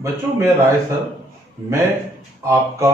बच्चों, मैं राय सर। मैं आपका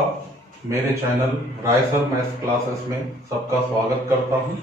मेरे चैनल राय सर मैथ्स क्लासेस में सबका स्वागत करता हूं।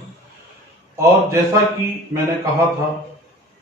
और जैसा कि मैंने कहा था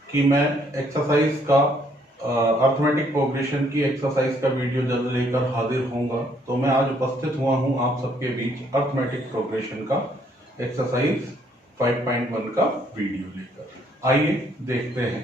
कि मैं एक्सरसाइज का अर्थमेटिक प्रोग्रेशन की एक्सरसाइज का वीडियो जल्द लेकर हाजिर होऊंगा, तो मैं आज उपस्थित हुआ हूं आप सबके बीच अर्थमेटिक प्रोग्रेशन का एक्सरसाइज 5.1 का वीडियो लेकर। आइए देखते हैं।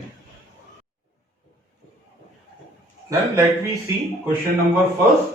Then let me see question number first.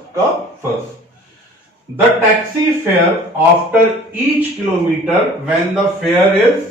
The taxi fare after each kilometer when the fare is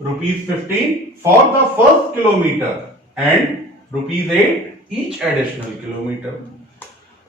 ₹15 for the first kilometer and ₹8 each additional kilometer.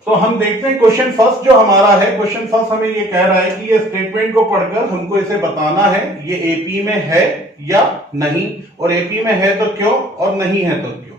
तो हम देखते हैं क्वेश्चन फर्स्ट जो हमारा है। क्वेश्चन फर्स्ट हमें ये कह रहा है कि ये स्टेटमेंट को पढ़कर हमको इसे बताना है ये एपी में है या नहीं, और एपी में है तो क्यों और नहीं है तो क्यों।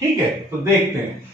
ठीक है, तो देखते हैं।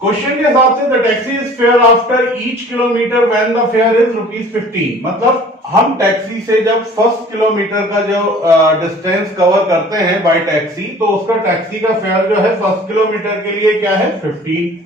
क्वेश्चन के हिसाब से the taxi is fair after each kilometre when the fair is ₹15। मतलब हम टैक्सी से जब फर्स्ट किलोमीटर का जो डिस्टेंस कवर करते हैं बाय टैक्सी, तो उसका टैक्सी का फेयर जो है फर्स्ट किलोमीटर के लिए क्या है 15।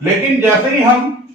लेकिन जैसे ही हम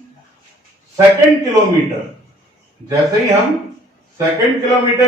सेकंड किलोमीटर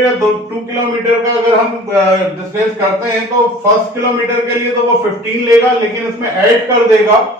या 2 किलोमीटर का अगर हम डिस्टेंस करते हैं तो फर्स्ट किलोमीटर के लिए तो वो 15 लेगा, लेकिन इसमें ऐड कर देगा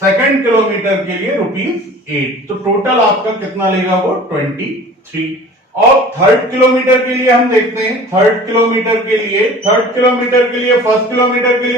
सेकंड किलोमीटर के लिए ₹8। तो टोटल आपका कितना लेगा वो 23। और थर्ड किलोमीटर के लिए हम देखते हैं। थर्ड किलोमीटर के लिए फर्स्ट किलोमीटर के लिए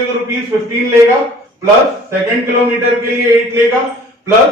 तो ₹15 लेगा, प्लस सेकंड किलोमीटर के लिए 8 लेगा, प्लस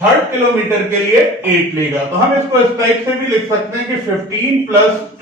थर्ड किलोमीटर के लिए 8 लेगा। तो हम इसको इस टाइप से भी लिख सकते हैं कि 15 +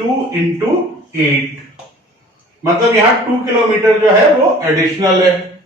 2 × 8। मतलब यहां 2 किलोमीटर जो है वो एडिशनल है,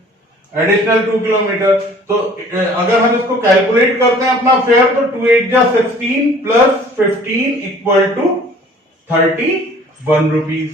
एडिशनल 2 किलोमीटर। तो अगर हम इसको कैलकुलेट करते हैं अपना फेयर, तो 2 8 जा 16 + 15 = 31 रुपीज।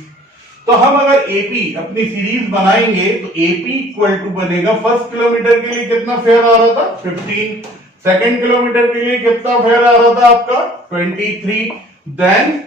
तो हम अगर एपी अपनी सीरीज बनाएंगे तो एपी = बनेगा फर्स्ट किलोमीटर के लिए कितना फेयर आ रहा था 15, सेकंड किलोमीटर के लिए कितना फेयर आ रहा था आपका 23, देन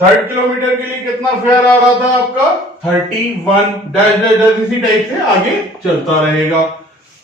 थर्ड किलोमीटर के लिए कितना फेयर आ रहा था आपका 31 डैश डैश डैश, इसी टाइप से आगे चलता रहेगा।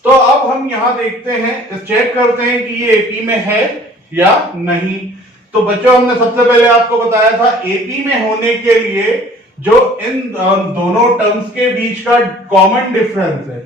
तो अब हम यहां देखते हैं, चेक करते हैं कि ये एपी में है या नहीं। तो बच्चों, हमने सबसे पहले आपको बताया था एपी में होने के लिए जो इन दोनों टर्म्स के बीच का कॉमन डिफरेंस है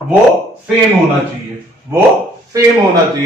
वो सेम होना चाहिए,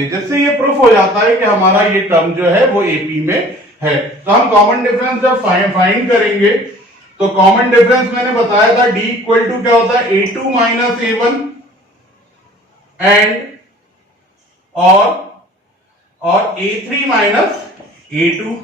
जिससे ये प्रूफ हो जाता है कि हमारा ये टर्म जो है वो एपी में है। तो हम कॉमन डिफरेंस जब फाइंड करेंगे तो कॉमन डिफरेंस मैंने बताया था D = क्या होता है A2 - A1 एंड और A3 - A2।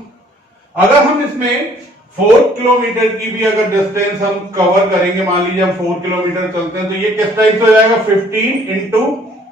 अगर हम इसमें 4 किलोमीटर की भी अगर डिस्टेंस हम कवर करेंगे, मान लीजिए हम 4 किलोमीटर चलते हैं, तो ये किस टाइप से हो जाएगा 15 ×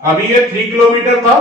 अभी ये 3 किलोमीटर था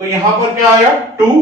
तो यहां पर क्या आया 2,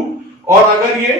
और अगर ये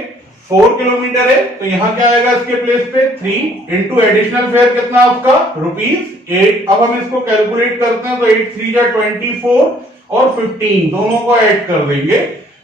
4 किलोमीटर है तो यहां क्या आएगा इसके प्लेस पे 3 × एडिशनल फेयर कितना आपका ₹8। अब हम इसको कैलकुलेट करते हैं तो 8 3 जा 24 और 15 दोनों को ऐड कर देंगे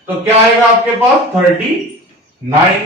तो क्या आएगा आपके पास 39।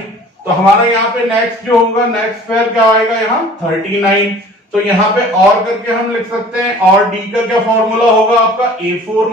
तो हमारा यहाँ पे नेक्स्ट जो होगा नेक्स्ट फेयर क्या आएगा यहाँ 39। तो यहाँ पे और करके हम लिख सकते हैं, और डी का क्या फॉर्मूला होगा आपका A4 -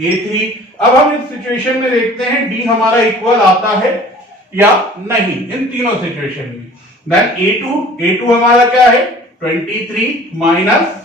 A3। अब हम इस सिचुएशन में देखते हैं डी हमारा इक्वल आता है या नहीं इन तीनों सिचुएशन में। देन A2 हमारा क्या है 23 -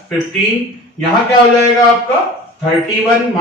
15, यहां क्या हो जाएगा आपका 31 -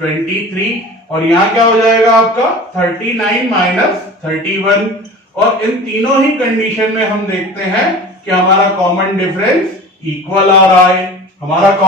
23, और यहां क्या हो जाएगा आपका 39 - 31। और इन तीनों ही कंडीशन में हम देखते हैं कि हमारा कॉमन डिफरेंस इक्वल आ रहा है, 8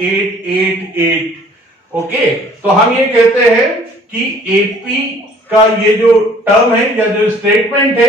8 8। ओके, तो हम ये कहते हैं कि एपी का ये जो टर्म है या जो स्टेटमेंट है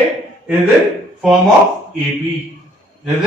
is in form of AP, is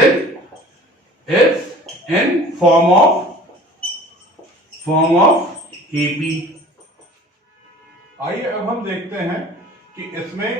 in form of AP. आइए अब हम देखते हैं कि इसमें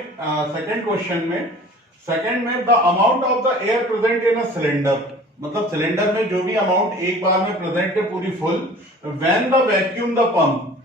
सेकंड में the amount of the air present in a cylinder, मतलब सिलेंडर में जो भी अमाउंट एक बार में प्रेजेंट है पूरी full, when the vacuum the pump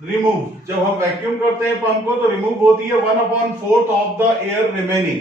remove, जब हम वैक्यूम करते हैं पंप को तो रिमूव होती है 1/4 ऑफ द एयर रिमेनिंग,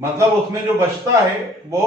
मतलब उसमें जो बचता है वो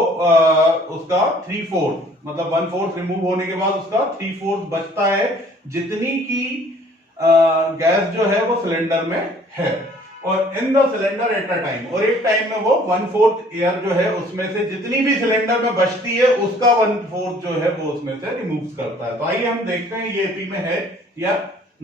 उसका 3/4 मतलब 1/4 रिमूव होने के बाद उसका 3/4 बचता है, जितनी की गैस जो है वो सिलेंडर में है, और in the cylinder at a time, और एक टाइम में वो 1/4 एयर जो है उसमें से जितनी भी सिलेंडर में बचती है उसका 1/4 जो है वो उसमें से रिमूव करता है। तो आइए हम देखते हैं ये एपी में है या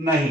नहीं।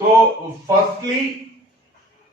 तो फर्स्टली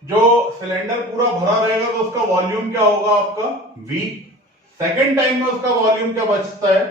जो सिलेंडर पूरा भरा रहेगा तो उसका वॉल्यूम क्या होगा आपका V। सेकेंड टाइम में उसका वॉल्यूम क्या बचता है,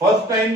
फर्स्ट टाइम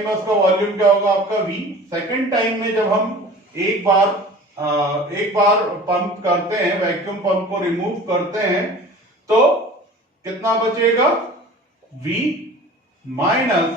में उसका वॉल्यूम क्या होगा आपका V। सेकेंड टाइम में जब हम एक बार पंप करते हैं, वैक्यूम पंप को रिमूव करते हैं, तो कितना बचेगा V minus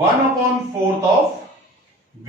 1/4 of V।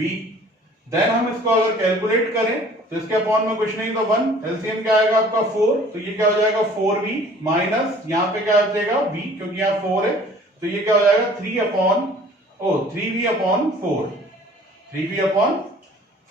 Then हम इसको अगर कैलकुलेट करें तो इसके अपॉन में कुछ नहीं तो 1, एलसीएम क्या आएगा आपका 4, तो ये क्या हो जाएगा 4V माइनस यहां पे क्या बचेगा V, क्योंकि यहां 4 है, तो ये क्या हो जाएगा 3V अपॉन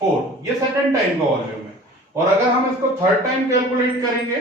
4, ये सेकंड टाइम का वॉल्यूम है। और अगर हम इसको थर्ड टाइम कैलकुलेट करेंगे,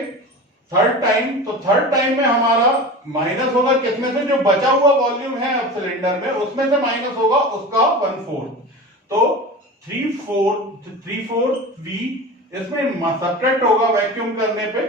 थर्ड टाइम में हमारा माइनस होगा किसमें से, जो बचा हुआ वॉल्यूम है अब सिलेंडर में उसमें से माइनस होगा उसका 1/4, तो 3/4 V इसमें सब्ट्रैक्ट होगा वैक्यूम करने पे,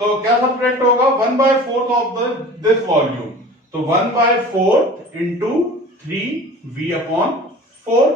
तो क्या सब्ट्रैक्ट होगा 1/4 ऑफ दिस वॉल्यूम, तो 1/4 इंटू 3V/4।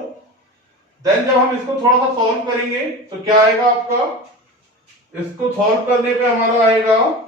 देन जब हम इसको थोड़ा सा सॉल्व करेंगे तो क्या आएगा आपका, इसको सॉल्व करने पे हमारा आएगा,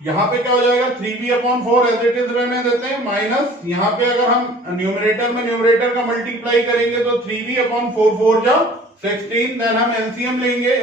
यहां पे क्या हो जाएगा 3V/4 एज इट इज रहने देते हैं, माइनस यहां पे अगर हम न्यूमरेटर का मल्टीप्लाई करेंगे तो 3V/4 4 जा 16, देन हम एलसीएम लेंगे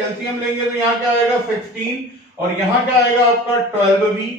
तो यहां क्या आएगा 16, और यहां क्या आएगा आपका 12V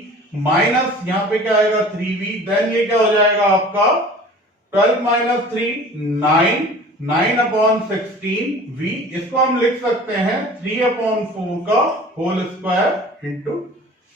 माइनस यहां पे क्या आएगा 3V, देन ये क्या हो जाएगा आपका 12 माइनस 3 9/16V। इसको हम लिख सकते हैं 3/4 का होल स्क्वायर इंटू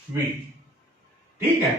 V। ठीक है,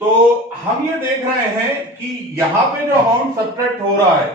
तो हम ये देख रहे हैं कि यहां पे जो अमाउंट सब्ट्रैक्ट हो रहा है,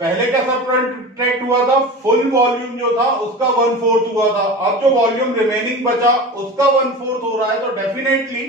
पहले क्या सब्ट्रैक्ट हुआ था, फुल वॉल्यूम जो था उसका 1/4 हुआ था, अब जो वॉल्यूम रिमेनिंग बचा उसका 1/4 हो रहा है, तो डेफिनेटली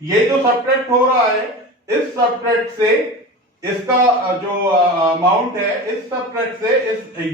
ये जो सब्ट्रैक्ट हो रहा है इस सब्ट्रैक्ट से इसका जो अमाउंट है, इस सब्ट्रैक्ट से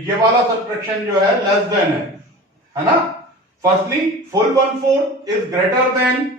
ये वाला सब्ट्रैक्शन जो है लेस देन है ना। Firstly full 1/4 is greater than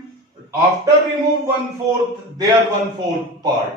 after remove 1/4 there 1/4 part.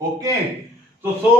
Okay, तो सो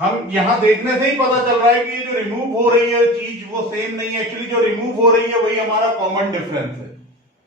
हम यहां देखने से ही पता चल रहा है कि ये जो रिमूव हो रही है चीज वो सेम नहीं है, एक्चुअली जो रिमूव हो रही है वही हमारा कॉमन डिफरेंस है,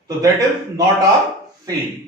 तो that is not are same.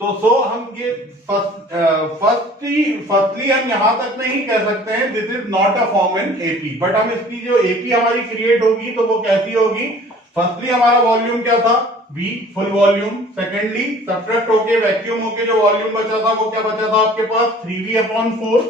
तो सो हम ये फर्स्टली हम यहां तक नहीं कह सकते हैं this is not a form in AP, but हम इसकी जो एपी हमारी क्रिएट होगी तो वो कैसी होगी, फर्स्टली हमारा वॉल्यूम क्या था V full volume, secondly subtract होके वैक्यूम होके जो वॉल्यूम बचा था वो क्या बचा था आपके पास 3V/4,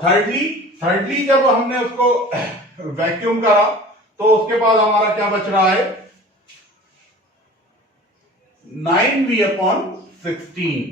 थर्डली जब हमने उसको वैक्यूम करा तो उसके बाद हमारा क्या बच रहा है 9V/16,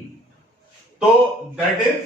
तो that is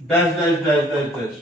dash dash dash dash dash.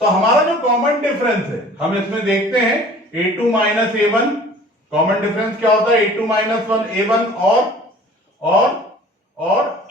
तो हमारा जो कॉमन डिफरेंस है हम इसमें देखते हैं A2 minus A1, common difference क्या होता है A2 माइनस 1 A1 और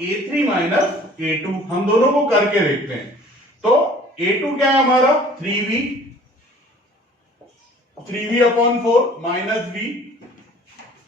A3 माइनस A2, हम दोनों को करके देखते हैं। तो A2 क्या है हमारा 3V/4 माइनस V,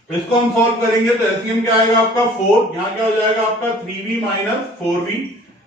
इसको हम सॉल्व करेंगे तो एलसीएम क्या आएगा आपका 4, यहां क्या हो जाएगा आपका 3V minus 4V,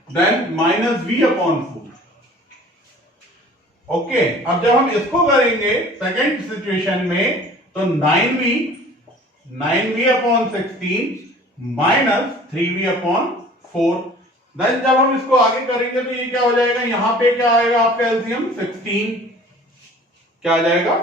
then minus V/4। Okay, अब जब हम इसको करेंगे सेकेंड सिचुएशन में तो 9V/16 माइनस 3V/4, देन जब हम इसको आगे करेंगे तो ये क्या हो जाएगा, यहां पे क्या आएगा आपका एलसीएम 16, क्या आ जाएगा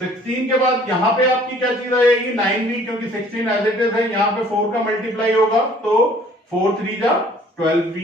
16 के बाद यहां पे आपकी क्या चीज आएगी 9V, क्योंकि 16 एज इट इज है, यहां पे 4 का मल्टीप्लाई होगा तो 4 3 जा 12V।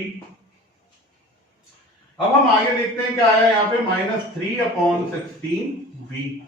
अब हम आगे देखते हैं क्या आया यहां पे -3/16V।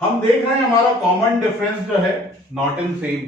हम देख रहे हैं हमारा कॉमन डिफरेंस जो है नॉट इन सेम,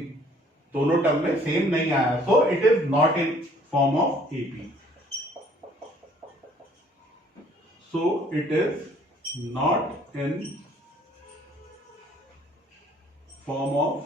दोनों टर्म में सेम नहीं आया, so it is not in form of AP, so it is not in form of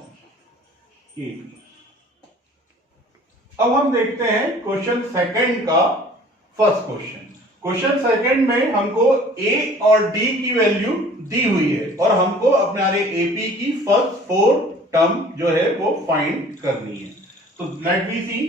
AP. अब हम देखते हैं क्वेश्चन सेकंड का फर्स्ट क्वेश्चन। क्वेश्चन सेकंड में हमको ए और डी की वैल्यू दी हुई है और हमको हमारे एपी की फर्स्ट 4 टर्म जो है वो फाइंड करनी है। तो let we see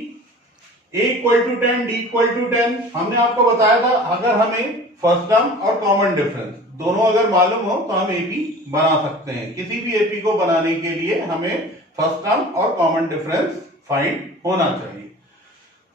a equal to 10, d equal to 10। हमने आपको बताया था अगर हमें फर्स्ट टर्म और कॉमन डिफरेंस दोनों अगर मालूम हो तो हम एपी बना सकते हैं। किसी भी एपी को बनाने के लिए हमें फर्स्ट टर्म और कॉमन डिफरेंस फाइंड होना चाहिए।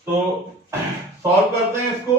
तो सॉल्व करते हैं इसको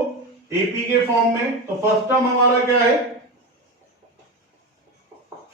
एपी के फॉर्म में। तो फर्स्ट टर्म हमारा क्या है?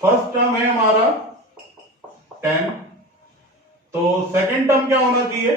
फर्स्ट टर्म है हमारा 10। तो सेकंड टर्म क्या होना चाहिए?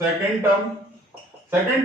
सेकंड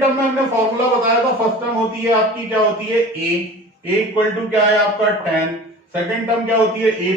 टर्म में हमने फॉर्मूला बताया था। फर्स्ट टर्म होती है आपकी क्या होती है? ए इक्वल टू क्या है आपका 10। सेकंड टर्म क्या होती है? ए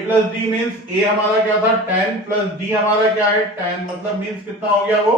प्लस डी मीन्स ए हमारा क्या था 10 प्लस डी हमारा क्या है 10, मतलब मीन्स कितना हो गया वो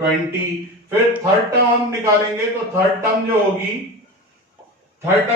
20। फिर थर्ड टर्म हम निकालेंगे तो थर्ड टर्म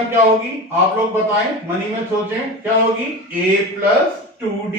क्या होगी आप लोग बताएं, मनी में सोचें क्या होगी? a plus 2d।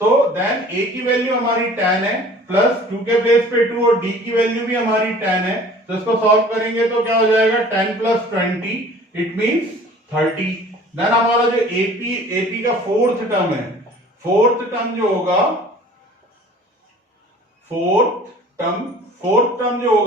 तो देन a की वैल्यू हमारी 10 है प्लस 2 के प्लेस पे 2 और d की वैल्यू भी हमारी 10 है। तो इसको सॉल्व करेंगे तो क्या हो जाएगा 10 प्लस 20 इट मीन्स 30। देन हमारा जो एपी का फोर्थ टर्म है, फोर्थ टर्म जो होगा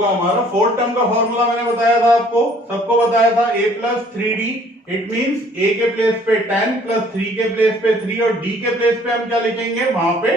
हमारा फोर्थ टर्म का फॉर्मूला मैंने बताया था आपको, सबको बताया था a plus 3d। It means a के प्लेस पे 10 प्लस 3 के प्लेस पे 3 और d के प्लेस पे हम क्या लिखेंगे वहां पे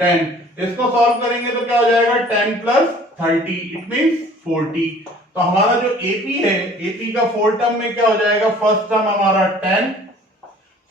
10। इसको सॉल्व करेंगे तो क्या हो जाएगा 10 प्लस 30 इट मीन्स 40। तो हमारा जो एपी है, एपी का फोर्थ टर्म में क्या हो जाएगा? फर्स्ट टर्म हमारा 10,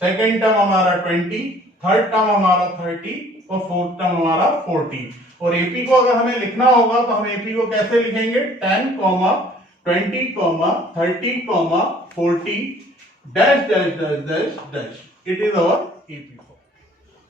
सेकेंड टर्म हमारा 20, थर्ड टर्म हमारा 30 और फोर्थ टर्म हमारा 40। और एपी को अगर हमें लिखना होगा तो हम एपी को कैसे लिखेंगे? 10, 20, 30, 40 dash dash dash dash dash. It is our AP.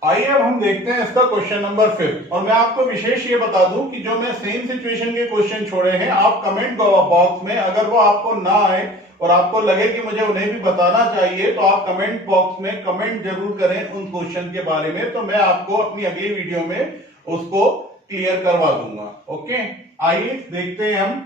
आइए अब हम देखते हैं इसका क्वेश्चन नंबर 5। और मैं आपको विशेष ये बता दूं कि जो मैं सेम सिचुएशन के क्वेश्चन छोड़े हैं आप कमेंट बॉक्स में अगर वो आपको ना आए और आपको लगे कि मुझे उन्हें भी बताना चाहिए तो आप कमेंट बॉक्स में कमेंट जरूर करें उन क्वेश्चन के बारे में, तो मैं आपको अपनी अगली वीडियो में उसको क्लियर करवा दूंगा। ओके, आइए देखते हैं हम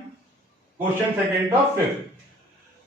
क्वेश्चन सेकंड का 5।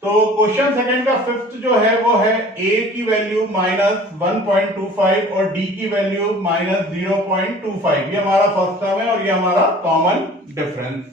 तो क्वेश्चन सेकंड का 5th जो है वो है a की वैल्यू -1.25 और d की वैल्यू -0.25। ये हमारा फर्स्ट टर्म है और ये हमारा कॉमन डिफरेंस।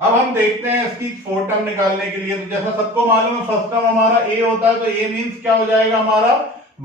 अब हम देखते हैं इसकी फोर्थ टर्म निकालने के लिए। तो जैसा सबको मालूम है फर्स्ट टर्म हमारा a होता है, तो a मींस क्या हो जाएगा हमारा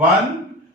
1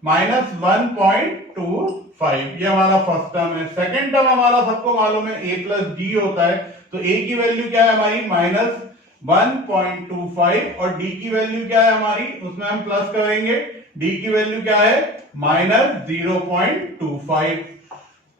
-1.25। ये हमारा फर्स्ट टर्म है। सेकंड टर्म हमारा सबको मालूम है a प्लस d होता है, तो a की वैल्यू क्या है हमारी -1.25 और d की वैल्यू क्या है हमारी, उसमें हम प्लस करेंगे, d की वैल्यू क्या है -0.25।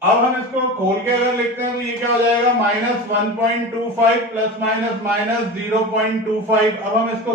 अब हम इसको खोल के अगर लिखते हैं तो ये क्या हो जाएगा -1.25 प्लस -0.25। अब हम इसको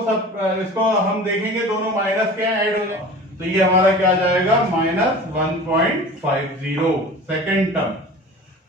हम देखेंगे दोनों माइनस क्या ऐड हो जाए, तो ये हमारा क्या आ जाएगा -1.50। सेकेंड टर्म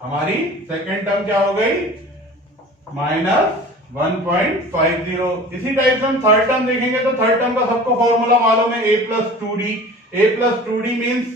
हमारी सेकेंड टर्म क्या हो गई -1.50। इसी टाइप से हम थर्ड टर्म देखेंगे तो थर्ड टर्म का सबको फॉर्मूला मालूम है a plus 2d means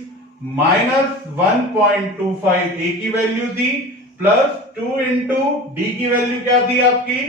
-1.25। a की वैल्यू थी प्लस 2 इंटू डी की वैल्यू क्या थी आपकी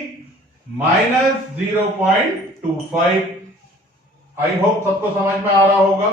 -0.25। आई होप सबको समझ में आ रहा होगा।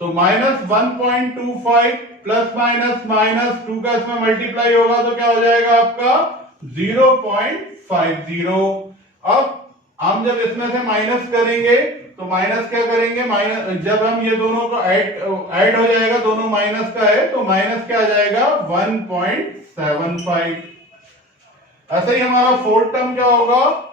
तो -1.25 प्लस माइनस 2 का इसमें मल्टीप्लाई होगा तो क्या हो जाएगा आपका 0.50। अब हम जब इसमें से माइनस करेंगे तो माइनस क्या करेंगे, जब हम ये दोनों को ऐड हो जाएगा, दोनों माइनस का है तो माइनस क्या आ जाएगा 1.75। ऐसे ही हमारा फोर्थ टर्म क्या होगा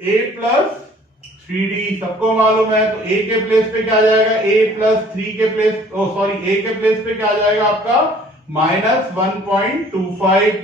a प्लस 3d, सबको मालूम है, तो a के प्लेस पे क्या आ जाएगा a प्लस 3 के प्लेस a के प्लेस पे क्या आ जाएगा आपका -1.25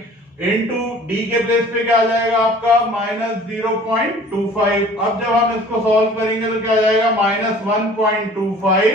इंटू डी के प्लेस पे क्या आ जाएगा आपका -0.25। अब जब हम इसको सॉल्व करेंगे तो क्या आ जाएगा -1.25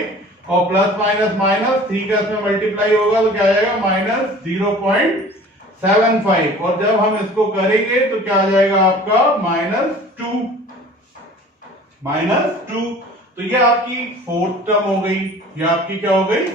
और प्लस माइनस 3 का इसमें मल्टीप्लाई होगा तो क्या आ जाएगा -0.75 और जब हम इसको करेंगे तो क्या आ जाएगा आपका -2। तो तो ये आपकी फोर्थ टर्म हो गई, ये आपकी क्या हो गई,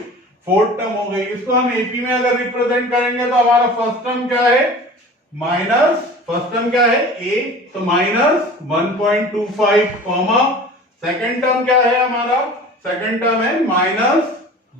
फोर्थ टर्म हो गई। इसको हम एपी में अगर रिप्रेजेंट करेंगे तो हमारा फर्स्ट टर्म क्या है, माइनस, फर्स्ट टर्म क्या है ए, तो माइनस 1.25 कॉमा, सेकेंड टर्म क्या है हमारा, सेकेंड टर्म है माइनस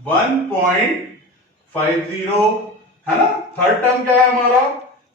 1.50, है ना। थर्ड टर्म क्या है हमारा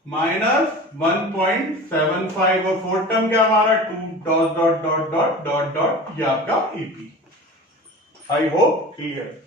माइनस 1.75 और फोर्थ टर्म क्या हमारा 2 dot dot dot dot dot dot, ये आपका ईपी। I hope clear.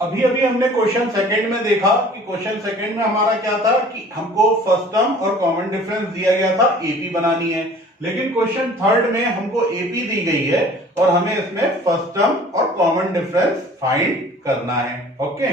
अभी अभी हमने क्वेश्चन सेकंड में देखा कि क्वेश्चन सेकंड में हमारा क्या था कि हमको फर्स्ट टर्म और कॉमन डिफरेंस दिया गया था, एपी बनानी है। लेकिन क्वेश्चन थर्ड में हमको एपी दी गई है और हमें इसमें फर्स्ट टर्म और कॉमन डिफरेंस फाइंड करना है। ओके,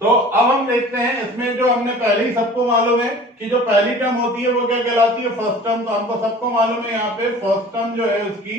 तो अब हम देखते हैं इसमें जो हमने पहले ही सबको मालूम है कि जो पहली टर्म होती है वो क्या कहलाती है, फर्स्ट टर्म। तो हमको सबको मालूम है यहाँ पे फर्स्ट टर्म जो है उसकी,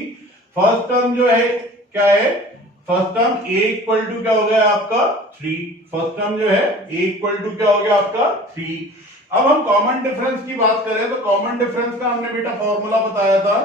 फर्स्ट टर्म जो है क्या है, first term a equal to क्या हो गया आपका 3, फर्स्ट टर्म जो है a इक्वल टू क्या हो गया आपका 3। अब हम कॉमन डिफरेंस की बात करें तो कॉमन डिफरेंस का हमने बेटा फॉर्मूला बताया था,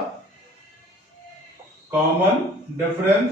कॉमन डिफरेंस,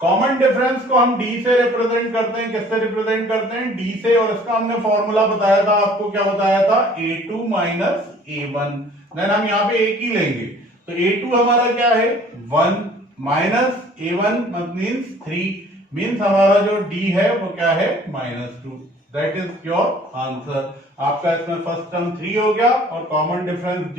कॉमन डिफरेंस को हम d से रिप्रेजेंट करते हैं, किससे रिप्रेजेंट करते हैं, d से, और इसका हमने फॉर्मूला बताया था आपको, क्या बताया था, a2 माइनस a1। देन हम यहाँ पे एक ही लेंगे, तो a2 हमारा क्या है 1 माइनस a1 मीन्स 3, मीन्स हमारा जो d है वो क्या है -2। That is your answer. आपका इसमें फर्स्ट टर्म 3 हो गया और common difference d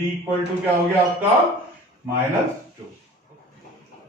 equal to क्या हो गया आपका -2।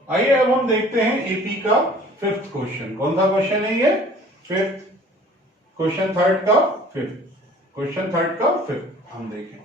आइए अब हम देखते हैं एपी का फिफ्थ क्वेश्चन। कौन सा क्वेश्चन है ये, फिफ्थ, क्वेश्चन थर्ड का फिफ्थ, क्वेश्चन थर्ड का फिफ्थ हम देखें।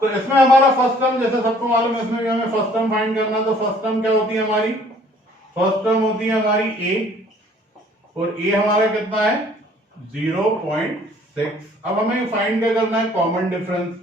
तो इसमें हमारा फर्स्ट टर्म जैसे सबको मालूम है, इसमें भी हमें फर्स्ट टर्म फाइंड करना। तो फर्स्ट टर्म क्या होती है हमारी, फर्स्ट टर्म होती है हमारी a, और a हमारा कितना है 0.6। अब हमें फाइंड क्या करना है, कॉमन डिफरेंस।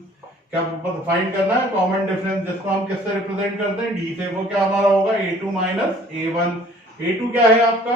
क्या फाइंड करना है, कॉमन डिफरेंस, जिसको हम किससे रिप्रेजेंट करते हैं, d से। वो क्या हमारा होगा a2 माइनस a1। a2 क्या है आपका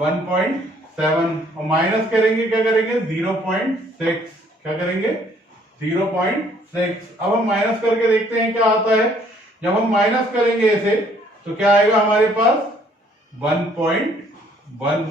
1.7 और माइनस करेंगे, क्या करेंगे 0.6, क्या करेंगे 0.6। अब हम माइनस करके देखते हैं क्या आता है। जब हम माइनस करेंगे ऐसे तो क्या आएगा हमारे पास 1.1,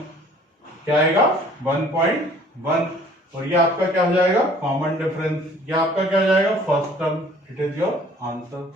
क्या आएगा 1.1, और ये आपका क्या हो जाएगा कॉमन डिफरेंस, ये आपका क्या हो जाएगा first term. It is your answer.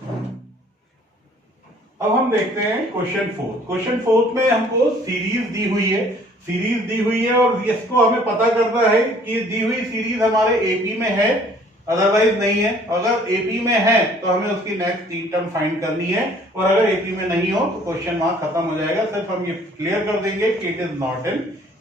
अब हम देखते हैं क्वेश्चन फोर्थ। क्वेश्चन फोर्थ में हमको सीरीज दी हुई है, सीरीज दी हुई है और इसको हमें पता करना है कि दी हुई सीरीज हमारे एपी में है, अदरवाइज नहीं है। अगर एपी में है तो हमें उसकी नेक्स्ट 3 टर्म फाइंड करनी है, और अगर एपी में नहीं हो तो क्वेश्चन वहां खत्म हो जाएगा। सिर्फ हम ये क्लियर कर देंगे कि it is not in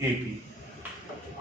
AP.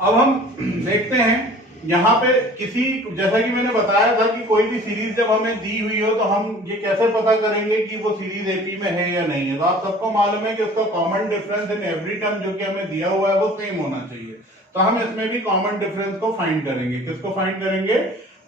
अब हम देखते हैं यहाँ पे किसी, जैसा कि मैंने बताया था कि कोई भी सीरीज जब हमें दी हुई हो तो हम ये कैसे पता करेंगे कि वो सीरीज एपी में है या नहीं है। तो आप सबको मालूम है कि उसका common difference in every term जो कि हमें दिया हुआ है वो सेम होना चाहिए। तो हम इसमें भी कॉमन डिफरेंस को फाइंड करेंगे। किसको फाइंड करेंगे,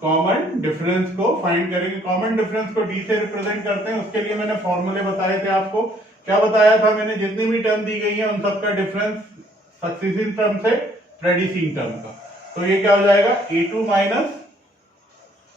कॉमन डिफरेंस को फाइंड करेंगे। कॉमन डिफरेंस को डी से रिप्रेजेंट करते हैं, उसके लिए मैंने फॉर्मूले बताए थे आपको। क्या बताया था मैंने, जितनी भी टर्म दी गई है उन सबका डिफरेंस सक्सेसिव टर्म से प्रेडिसिंग टर्म का। तो ये क्या हो जाएगा a2 minus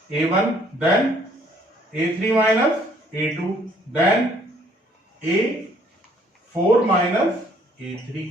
a1, then a3 minus a2, then a4 minus a3।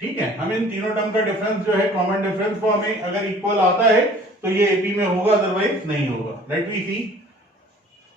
ठीक है, हम इन तीनों टर्म का डिफरेंस जो है कॉमन डिफरेंस को हमें अगर इक्वल आता है तो ये एपी में होगा, अदरवाइज नहीं होगा। Let we see,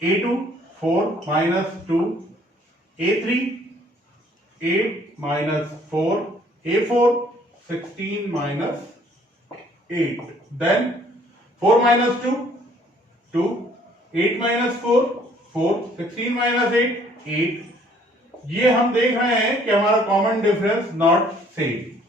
a2 4 minus 2, a3 8 minus 4, a4 16 minus 8, then 4 minus 2 2, 8 minus 4 4, 16 minus 8 8। ये हम देख रहे हैं कि हमारा common difference not same,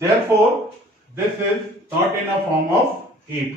therefore this is not in a form of AP,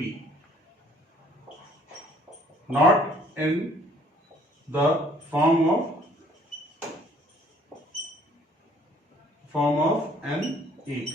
not in the form of an AP।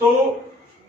तो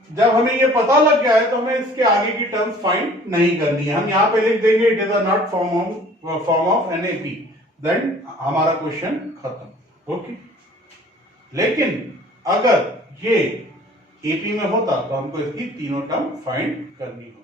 जब हमें ये पता लग गया है तो हमें इसके आगे की टर्म्स फाइंड नहीं करनी है। हम यहां पे लिख देंगे it is a not form of an AP, देन हमारा क्वेश्चन खत्म। ओके, लेकिन अगर ये एपी में होता तो हमको इसकी तीनों टर्म फाइंड करनी हो।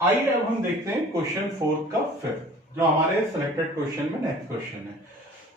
आइए अब हम देखते हैं क्वेश्चन फोर्थ का फिफ्थ। जो हमारे सिलेक्टेड क्वेश्चन में नेक्स्ट क्वेश्चन है।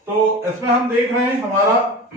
तो इसमें हम देख रहे हैं हमारा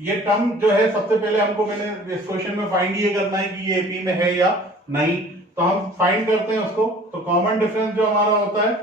ये टर्म जो है, सबसे पहले हमको मैंने इस क्वेश्चन में फाइंड ये करना है कि ये एपी में है या नहीं। तो हम फाइंड करते हैं उसको। तो कॉमन डिफरेंस जो हमारा होता है,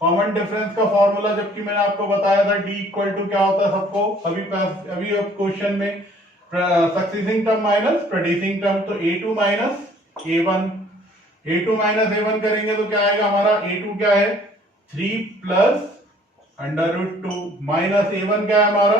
कॉमन डिफरेंस का फॉर्मूला जबकि मैंने आपको बताया था डी इक्वल टू क्या होता है सबको, अभी क्वेश्चन में सक्सीसिंग टर्म माइनस प्रेडिसिंग टर्म। तो a2 minus a1, a2 minus a1 करेंगे तो क्या आएगा हमारा, a2 क्या है 3 plus under root 2 minus a1 क्या है हमारा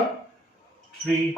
3।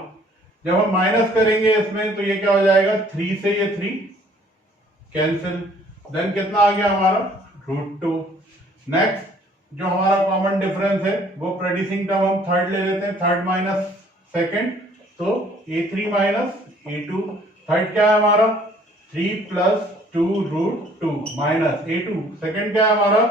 जब हम माइनस करेंगे इसमें तो ये क्या हो जाएगा, 3 से ये 3 कैंसिल, देन कितना आ गया हमारा रूट 2। नेक्स्ट जो हमारा कॉमन डिफरेंस है वो प्रेडिसिंग टर्म हम थर्ड ले लेते हैं, थर्ड माइनस सेकंड, तो a3 माइनस a2। थर्ड क्या है हमारा 3 plus 2 root 2 minus a2, second क्या है हमारा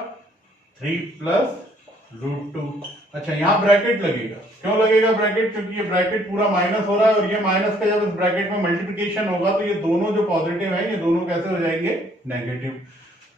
3 प्लस रूट 2। अच्छा यहाँ ब्रैकेट लगेगा, क्यों लगेगा ब्रैकेट, क्योंकि ये ब्रैकेट पूरा माइनस हो रहा है और ये माइनस का जब इस ब्रैकेट में मल्टीप्लिकेशन होगा तो ये दोनों जो पॉजिटिव है ये दोनों कैसे हो जाएंगे, नेगेटिव,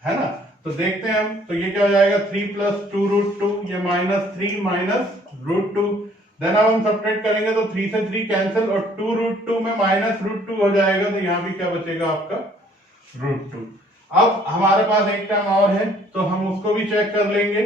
है ना। तो देखते हैं हम, तो ये क्या हो जाएगा 3 प्लस 2 रूट 2, ये माइनस 3 माइनस रूट 2। देन अब हम सब्ट्रैक्ट करेंगे तो 3 से 3 कैंसिल और 2 रूट 2 में माइनस रूट 2 हो जाएगा, तो यहाँ भी क्या बचेगा आपका रूट 2। अब हमारे पास एक टर्म और है तो हम उसको भी चेक कर लेंगे,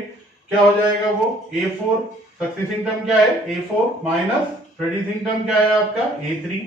क्या हो जाएगा वो a4, सक्सीसिंग टर्म क्या है a4 माइनस प्रेडिसिंग टर्म क्या है आपका a3,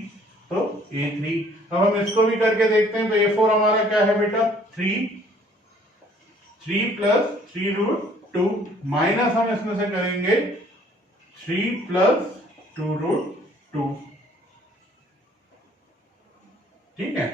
तो a3। अब हम इसको भी करके देखते हैं, तो a4 हमारा क्या है बेटा 3 प्लस 3 रूट 2 माइनस हम इसमें से करेंगे 3 प्लस 2 रूट 2, ठीक है।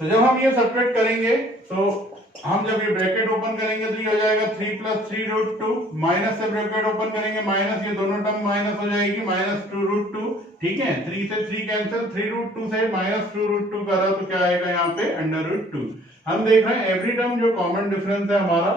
तो जब हम ये सब्ट्रैक्ट करेंगे तो हम जब ये ब्रैकेट ओपन करेंगे तो ये हो जाएगा 3 प्लस 3 रूट 2, माइनस से ब्रैकेट ओपन करेंगे माइनस, ये दोनों टर्म माइनस हो जाएगी, माइनस 2 रूट 2, ठीक है। 3 से 3 कैंसिल, 3 रूट 2 से माइनस 2 रूट 2 करा तो क्या आएगा यहाँ पे अंडर रूट 2। हम देख रहे हैं एवरी टर्म जो कॉमन डिफरेंस है हमारा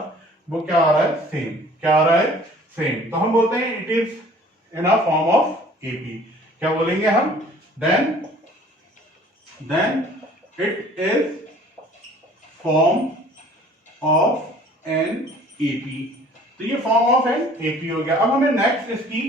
वो क्या आ रहा है, सेम, क्या आ रहा है सेम। तो हम बोलते हैं it is in a form of AP. क्या बोलेंगे हम, then it is form of an AP. तो ये फॉर्म ऑफ एन एपी हो गया। अब हमें नेक्स्ट इसकी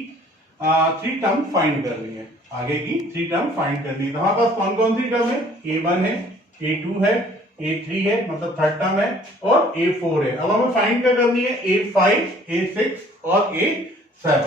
3 टर्म फाइंड करनी है, आगे की 3 टर्म फाइंड करनी है। तो हमारे पास कौन कौन सी टर्म है, a1 है, a2 है, a3 है, मतलब थर्ड टर्म है, और a4 है। अब हमें फाइंड क्या करनी है, a5, a6 और a7।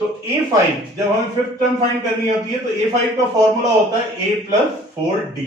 तो a5 जब हमें फिफ्थ टर्म फाइंड करनी होती है तो a5 का फॉर्मूला होता है a प्लस 4d।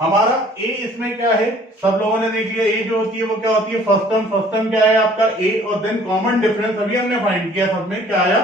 हमारा a इसमें क्या है, सब लोगों ने देख लिया, a जो होती है वो क्या होती है फर्स्ट टर्म क्या है आपका a, और देन कॉमन डिफरेंस अभी हमने फाइंड किया, सब में क्या आया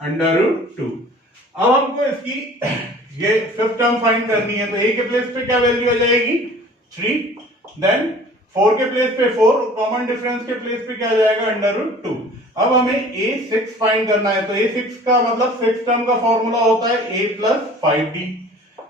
अंडर रूट 2। अब हमको इसकी ये फिफ्थ टर्म फाइंड करनी है, तो a के प्लेस पे क्या वैल्यू आ जाएगी 3, देन 4 के प्लेस पे 4, कॉमन डिफरेंस के प्लेस पे क्या आ जाएगा अंडर रूट 2। अब हमें a6 फाइंड करना है, तो a6 का मतलब सिक्स टर्म का फॉर्मूला होता है a प्लस 5d।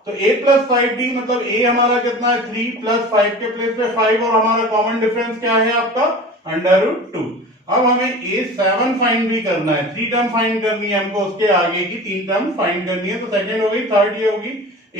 तो a प्लस 5d मतलब a हमारा कितना है 3 प्लस 5 के प्लेस पे 5, और हमारा कॉमन डिफरेंस क्या है आपका अंडर रूट 2। अब हमें a7 फाइंड भी करना है, 3 टर्म फाइंड करनी है हमको, उसके आगे की 3 टर्म फाइंड करनी है। तो सेकंड हो गई, थर्ड ये होगी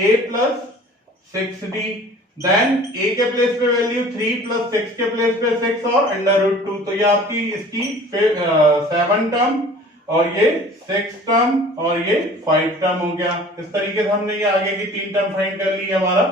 a plus 6d, then a के प्लेस पे वैल्यू 3 प्लस 6 के प्लेस पे 6 और अंडर रूट 2। तो ये आपकी इसकी 7 टर्म और ये 6 टर्म और ये 5 टर्म हो गया। इस तरीके से हमने ये आगे की 3 टर्म फाइंड कर ली, हमारा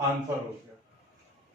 आंसर हो गया।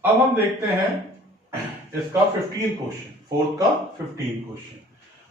अब हम देखते हैं इसका 15 क्वेश्चन, फोर्थ का 15 क्वेश्चन।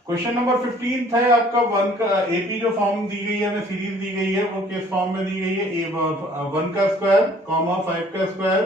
क्वेश्चन नंबर 15 है आपका 1 का एपी जो फॉर्म दी गई है, हमें सीरीज दी गई है, वो किस फॉर्म में दी गई है, ए 1 का स्क्वायर, 5 का स्क्वायर,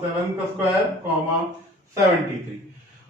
7 का स्क्वायर, 73।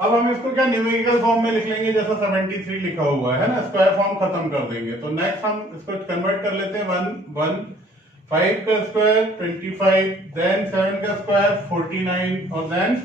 अब हम इसको क्या न्यूमेरिकल फॉर्म में लिख लेंगे, जैसा 73 लिखा हुआ है ना, स्क्वायर फॉर्म खत्म कर देंगे। तो नेक्स्ट हम इसको कन्वर्ट कर लेते हैं, 1 5 का स्क्वायर 25, देन 7 का स्क्वायर 49 और देन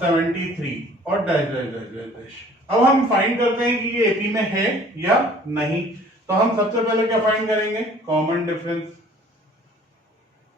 73 और dash dash dash dash dash. अब हम फाइंड करते हैं कि ये एपी में है या नहीं। तो हम सबसे पहले क्या फाइंड करेंगे, कॉमन डिफरेंस।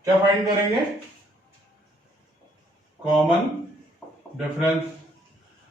क्या फाइंड करेंगे, कॉमन डिफरेंस।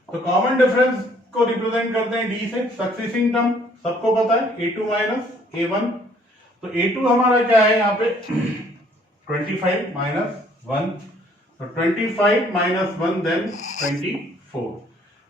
तो कॉमन डिफरेंस को रिप्रेजेंट करते हैं डी से, सक्सेसिंग टर्म सबको पता है a2 माइनस a1। तो a2 हमारा क्या है यहाँ पे 25 माइनस 1, तो 25 माइनस 1 देन 24।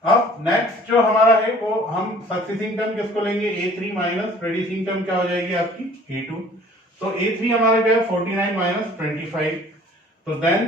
अब नेक्स्ट जो हमारा है वो हम सक्सेसिंग टर्म किसको लेंगे, A3 माइनस रिड्यूसिंग टर्म क्या हो जाएगी आपकी A2। तो A3 हमारा क्या है 49 माइनस 25, तो then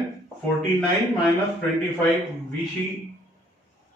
49 minus 25 we see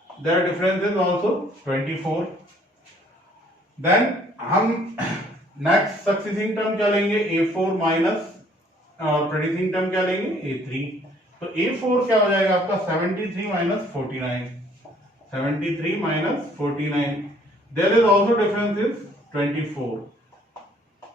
their difference is also 24। Then हम नेक्स्ट सक्सेसिंग टर्म क्या लेंगे A4 माइनस और प्रोड्यूसिंग टर्म क्या लेंगे A3। तो A4 क्या हो जाएगा आपका 73 minus 49, 73 minus 49, there is also difference is 24,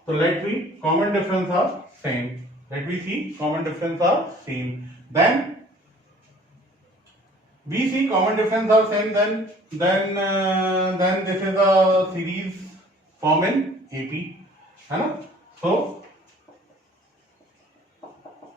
so let me common difference are same, let me see common difference are same, then we see common difference are same, then this is a series form in AP, है ना। so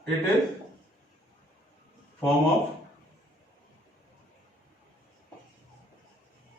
it is form of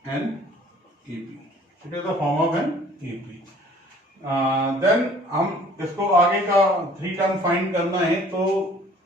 an AP, it is a form of an AP। Then हम इसको आगे का 3 term find करना है, तो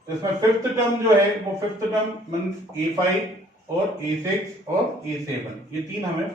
इसमें फिफ्थ टर्म जो है वो फिफ्थ टर्म मींस A5 और A6 और A7, ये 3 हमें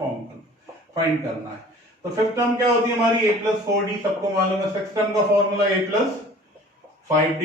फाइंड करना है। तो फिफ्थ टर्म क्या होती है हमारी A+4D, सबको मालूम है। सिक्स टर्म का फॉर्मूला A+5D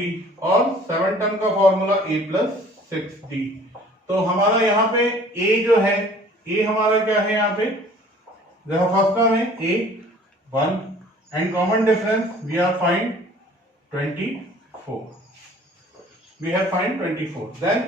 और सेवन टर्म का फॉर्मूला A+6D। तो हमारा यहाँ पे A जो है, A हमारा क्या है यहाँ पे, देखो फर्स्ट टर्म है A1 and common difference we are find 24, we have find 24। Then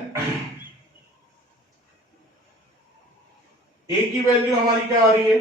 A की वैल्यू हमारी क्या आ रही है,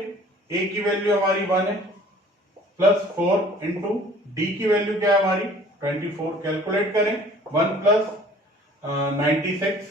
A की वैल्यू हमारी 1 है प्लस 4 इंटू D की वैल्यू क्या है हमारी 24, कैलकुलेट करें 1 plus 96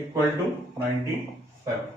equal to 97।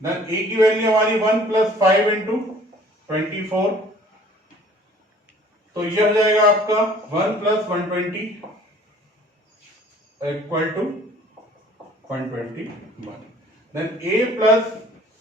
Then A की वैल्यू हमारी 1 प्लस 5 इंटू 24, तो ये हो जाएगा आपका 1 plus 120 equal to 121। Then A plus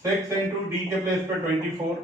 6 into D के प्लेस पे 24,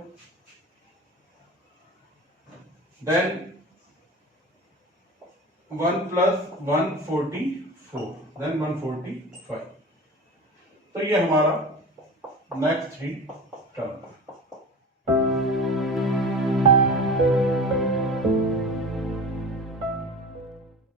देन 1 प्लस 144, देन 145। तो ये हमारा नेक्स्ट 3 टर्म।